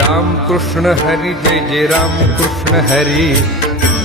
राम कृष्ण हरी जय जय राम कृष्ण हरी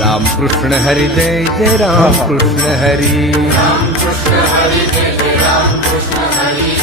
राम कृष्ण हरी जय जय राम कृष्ण हरी राम कृष्ण हरी जय जय राम कृष्ण हरी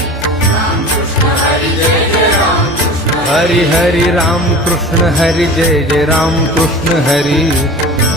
राम कृष्ण हरी जय जय राम कृष्ण हरि हरि राम कृष्ण हरि जय जय राम कृष्ण हरि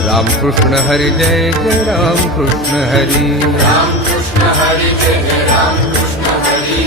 राम कृष्ण हरि जय जय राम कृष्ण हरि राम कृष्ण हरी जय जय राम कृष्ण हरी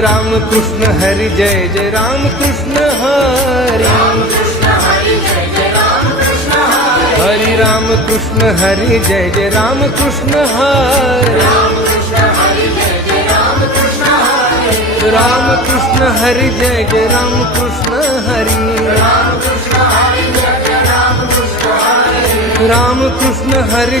राम कृष्ण हरी जय जय राम कृष्ण हाय राम कृष्ण हरि जय जय राम कृष्ण हरि राम कृष्ण हरी जय जय राम कृष्ण हरी हरि राम कृष्ण हरि जय जय राम कृष्ण हरि राम कृष्ण हरी जय जय राम कृष्ण हरी राम कृष्ण हरि जय जय राम कृष्ण हरि राम कृष्ण हरी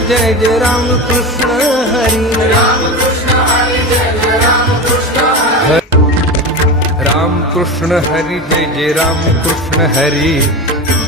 जय जय राम कृष्ण हरी राम कृष्ण हरि जय जय राम कृष्ण हरि राम कृष्ण हरी जय जय राम कृष्ण हरी राम कृष्ण हरि जय जय राम कृष्ण हरि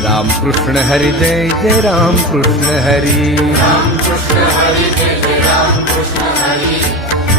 राम कृष्ण हरि जय जय राम कृष्ण हरि राम कृष्ण हरी जय जय राम कृष्ण हरी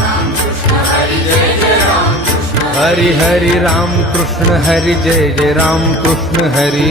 राम कृष्ण हरी जय जय राम कृष्ण हरि हरि राम कृष्ण हरि जय जय राम कृष्ण हरि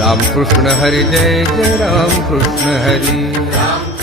राम कृष्ण हरि जय जय राम कृष्ण हरि राम